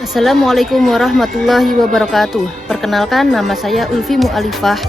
Assalamualaikum warahmatullahi wabarakatuh. Perkenalkan, nama saya Ulfi Mu'alifah,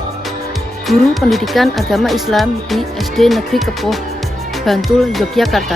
guru pendidikan agama Islam di SD Negeri Kepuh, Bantul, Yogyakarta.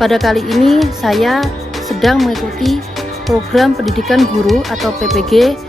Pada kali ini saya sedang mengikuti program pendidikan guru atau PPG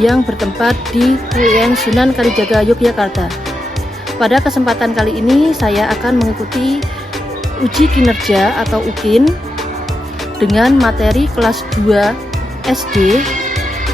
yang bertempat di UIN Sunan Kalijaga, Yogyakarta. Pada kesempatan kali ini saya akan mengikuti uji kinerja atau UKIN dengan materi kelas 2 SD,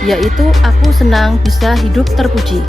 yaitu Aku Senang Bisa Hidup Terpuji.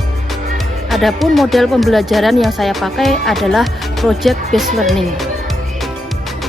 Adapun model pembelajaran yang saya pakai adalah project based learning.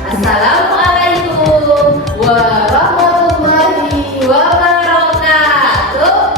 Assalamualaikum warahmatullahi wabarakatuh.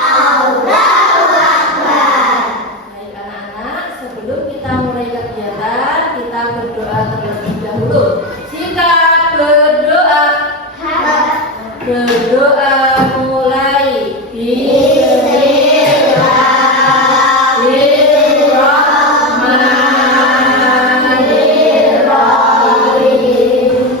Berdoa mulai. Bismillahirrahmanirrahim.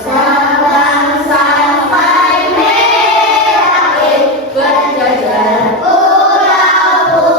Sabang sampai Merauke berjajar pulau-pulau.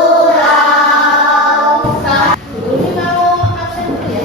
Ini mau absen dulu ya?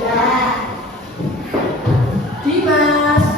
Ya. Dimas.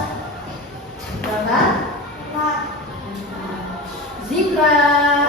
Zikra.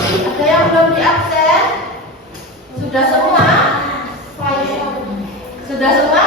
Ada yang belum diabsen? Sudah semua? Sudah semua?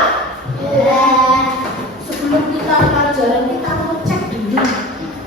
Sebelum kita pelajaran kita mau cek dulu.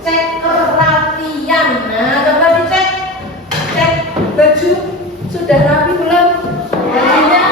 Cek kerapian. Nah, coba dicek. Cek baju sudah rapi belum? Bajunya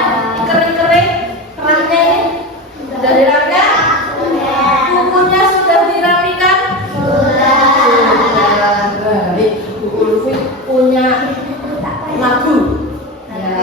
kering-kering, kerannya ini sudah dirapikan? Kukunya sudah dirapikan? Bu Ulfi punya lagu ya,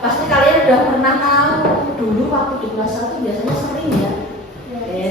pasti kalian udah pernah tahu. Dulu waktu di kelas 1 biasanya sering ya.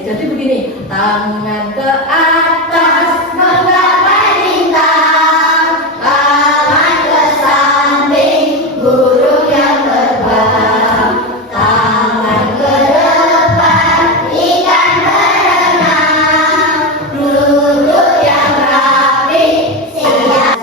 Jadi begini, tangan ke atas menggapai bintang, tangan ke samping burung yang terbang, tangan ke depan ikan berenang, duduk yang rapi. Siap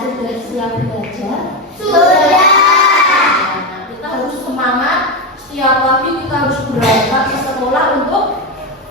belajar? Sudah. Nah, kita harus semangat. Setiap pagi kita harus berangkat ke sekolah untuk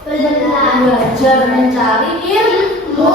belajar mencari ilmu.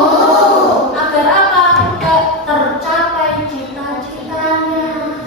Agar apa? Tercapai cita-citanya.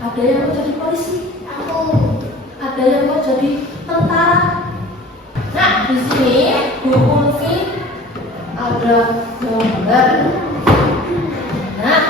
Ada yang mau jadi polisi? Ada yang mau jadi tentara? Nah, di sini Bu Ulfi ada gambar. Nah,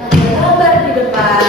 ada gambar di depan.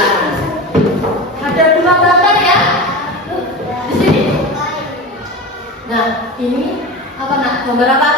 Ada 2 gambar ya. Di sini. Nah, ini apa nak? Gambar apa?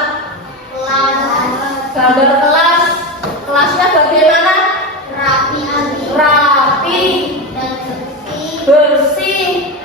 Gambar kelas. Kelasnya bagaimana? Rapi, bersih,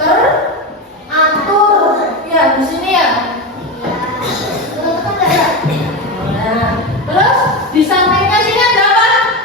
teratur. Ya, di sini ya. Nah, terus di sampingnya sini ada apa?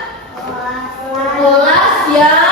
Kelas yang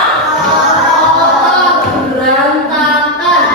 berantakan.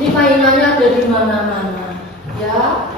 Ini mainannya ada di mana-mana. Ya,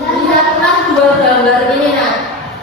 lihatlah 2 gambar ini nak.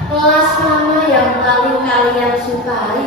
Kelas mana yang paling kalian sukai?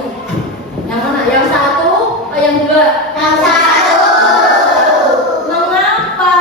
Yang mana? Yang 1 atau yang 2? Yang 1. Mengapa?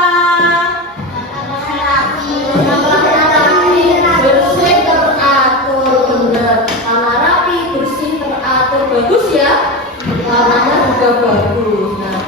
Bersih, teratur, benar. Karena rapi, bersih, teratur, bagus ya. Warnanya juga bagus. Nah,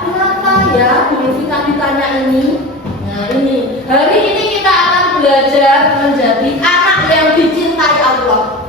kenapa ya Bu Ulfi tadi tanya ini? Nah, ini hari ini kita akan belajar menjadi anak yang dicintai Allah.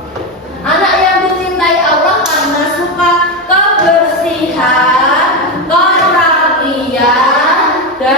Anak yang dicintai Allah karena suka kebersihan, kerapian, dan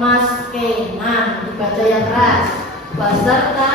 Mas Kenan. Dibaca yang keras. Beserta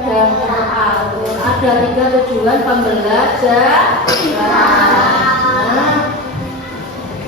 dan teratur. Ada 3 tujuan pembelajaran.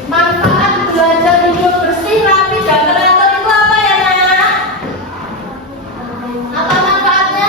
Manfaat belajar hidup bersih, rapi, dan teratur itu apa ya, Nak? Apa manfaatnya?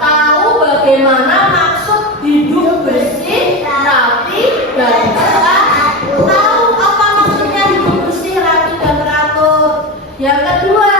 Tahu bagaimana maksud hidup bersih, rapi, dan teratur. Tahu apa maksudnya hidup bersih, rapi, dan teratur. Yang kedua,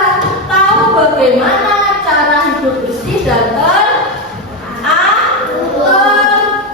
tahu bagaimana cara hidup bersih dan teratur.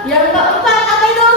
Yang keempat, apa itu?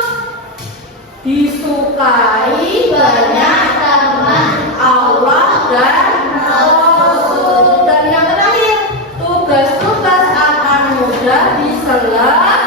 Disukai banyak teman Allah dan Rasul. Dan yang terakhir, tugas-tugas akan mudah diselesaikan.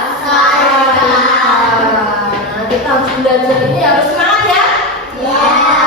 Nah, kita harus belajar ini harus semangat ya.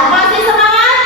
Masih semangat?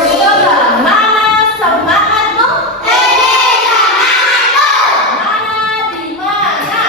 Coba, mana semangatmu? Mana di mana?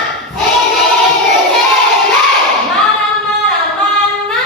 Mana?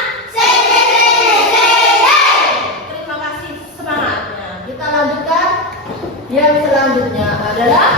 Terima kasih semangatnya. Kita lanjutkan. Yang selanjutnya adalah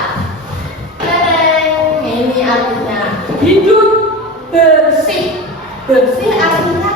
ini artinya hidup bersih. Bersih artinya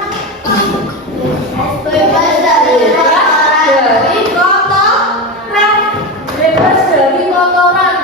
bebas dari kotoran. Bebas dari kotoran.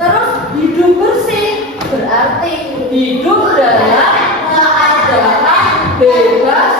Terus hidup bersih berarti hidup dalam keadaan bebas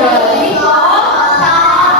dari kotoran.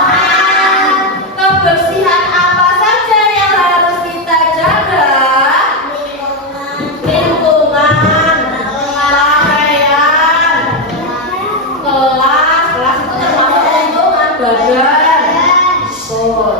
Kebersihan apa saja yang harus kita jaga? Lingkungan, pakaian, kelas itu termasuk lingkungan badan. Betul.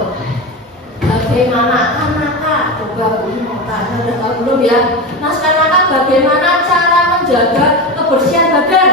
Bagaimana Kanaka? Coba Bu mau tanya, udah tahu belum ya? Mas Kanaka, bagaimana cara menjaga kebersihan badan?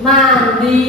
Mandi.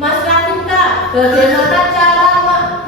Mas Rafika, bagaimana cara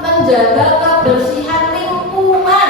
menjaga kebersihan lingkungan?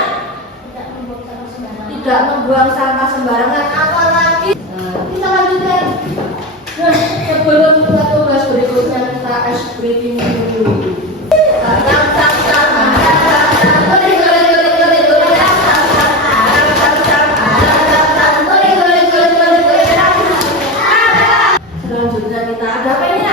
Tidak membuang sampah sembarangan. Apalagi kita lanjutkan. Nah, sebelum kita tugas berikutnya kita ice breaking dulu. Selanjutnya kita ada apa ini?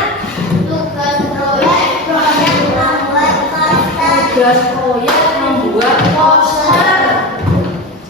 Tugas proyek membuat poster.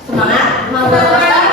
Semangat membuat poster.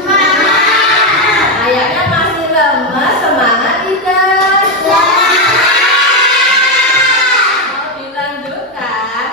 Semangat ya? Kayaknya masih lemas. Semangat tidak? Mau dilanjutkan?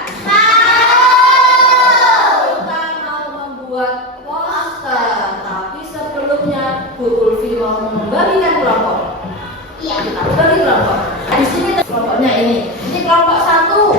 Kita mau membuat poster, tapi sebelumnya Bu Ulfi mau membagikan kelompok. Kita bagi kelompok. Di sini kelompoknya ini. Ini kelompok 1,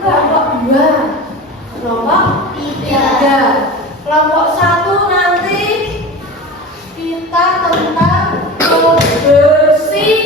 kelompok 2, kelompok 3. Kelompok 1 nanti kita tentang kebersihan.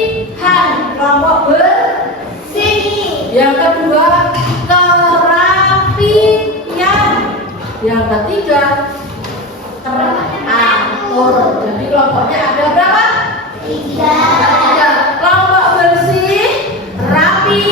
Kelompok bersih. Yang kedua kerapian. Yang ketiga teratur. Jadi kelompoknya ada berapa? 3. Kelompok bersih, rapi,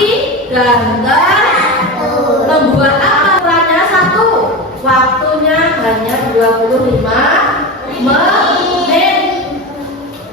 dan teratur. Membuat apa? Perannya 1. Waktunya hanya 25 menit.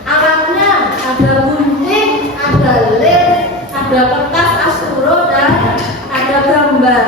Alatnya ada gunting, ada lem, ada kertas asturo, dan ada gambar.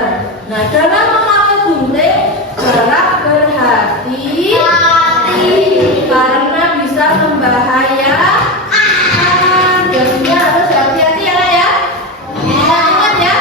Nah, dalam memakai gunting harap berhati-hati karena bisa membahayakan. Gasnya harus hati-hati ya, Nak, ya. Ingat ya.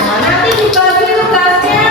Nah, nanti dibagi tugasnya.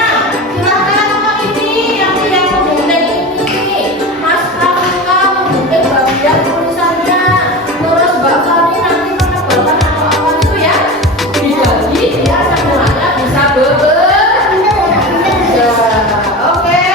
Silakan ini yang menggunting ini. Mas Rafika menggunting bagian tulisannya. Terus Mbak Fani nanti menebalkan atau apa itu ya. Dibagi biar semuanya bisa bekerja. Oke.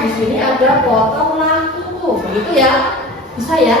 di sini ada potong lampu, begitu ya? Bisa ya?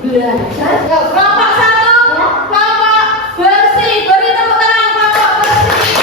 Belajar. Yuk, kelompok satu, kelompok bersih. Beri tepuk tangan kelompok bersih.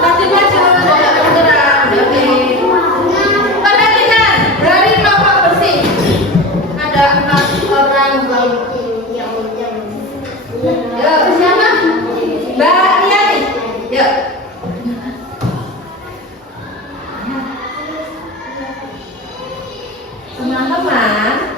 Nanti baca tidak bergerak. Oke. Perhatikan dari kelompok bersih. Ada 4 orang. Yuk, siapa? Mbak Yani. Yuk. Teman-teman,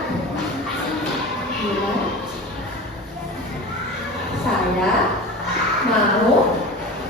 saya mau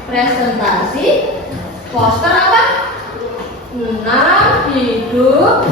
presentasi poster apa? 6 hidup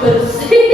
bersih.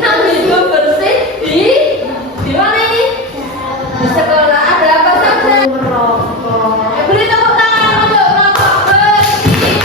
6 hidup bersih di mana ini? Di sekolah. Ada apa saja? Merokok. Beri tepuk tangan untuk kelompok bersih.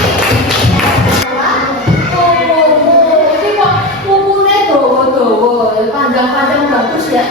Ini kok kukunya dowo-dowo, panjang-panjang bagus ya.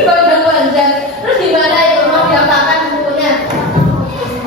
Panjang-panjang. Terus gimana itu? Mau diapakan kukunya?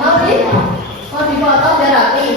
Mau dipotong biar rapi.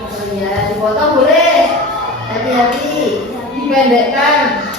Oh iya, dipotong boleh. Hati-hati, dipendekkan.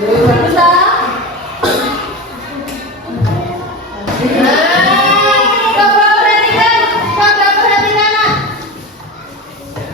Bagus ah. Coba perhatikan nak.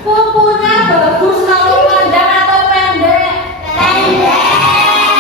Kukunya bagus kalau panjang atau pendek?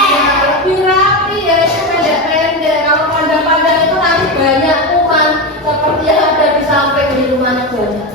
Ya, lebih rapi ya itu pendek-pendek. Kalau panjang-panjang itu nanti banyak kuman seperti yang ada di samping di rumahnya banyak.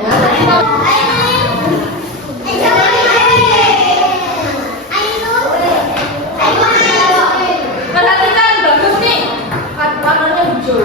Ya, nanti mau. Perhatikan bagus nih, warnanya hijau.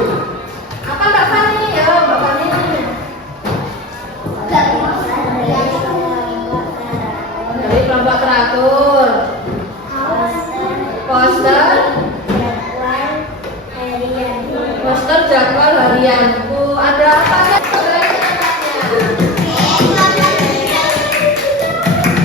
Apa Mbak Fani? Ya Mbak Fani. Dari kelompok teratur. Poster jadwal harianku. Ada apa saja?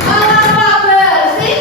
Kelompok bersih.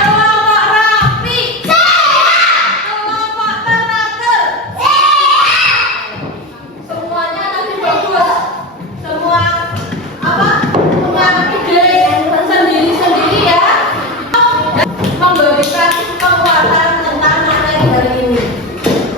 Kelompok rapi. Kelompok teratur. Semuanya nanti bagus. Semua apa? Punya ide sendiri-sendiri ya. Memberikan penguatan tentang materi hari ini.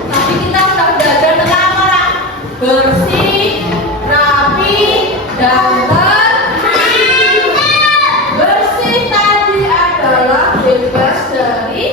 Tapi kita sudah belajar tentang apa? Bersih, rapi, dan tertib. Bersih tadi adalah bebas dari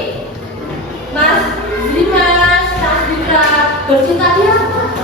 Mas Dimas, Mas Dika. Bersih tadi apa?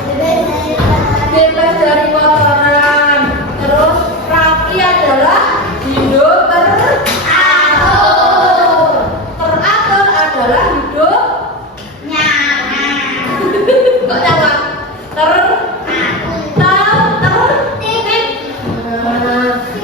Bebas dari kotoran. Terus rapi adalah hidup teratur. Teratur adalah hidup kok nyaman? Tertib.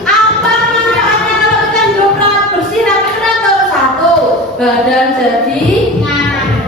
Apa manfaatnya kalau kita hidup bersih, rapi, teratur? 1. Badan jadi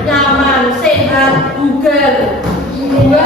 nyaman, sehat, bugar. 2.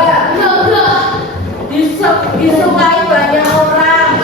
Disukai banyak orang.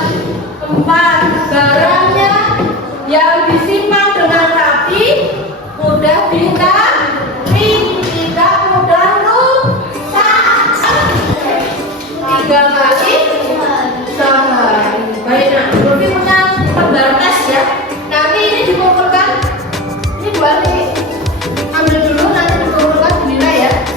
4. Barangnya yang disimpan dengan rapi, mudah dicari, tidak mudah rusak. 3 kali sehari. Baik, nah, Lutfi punya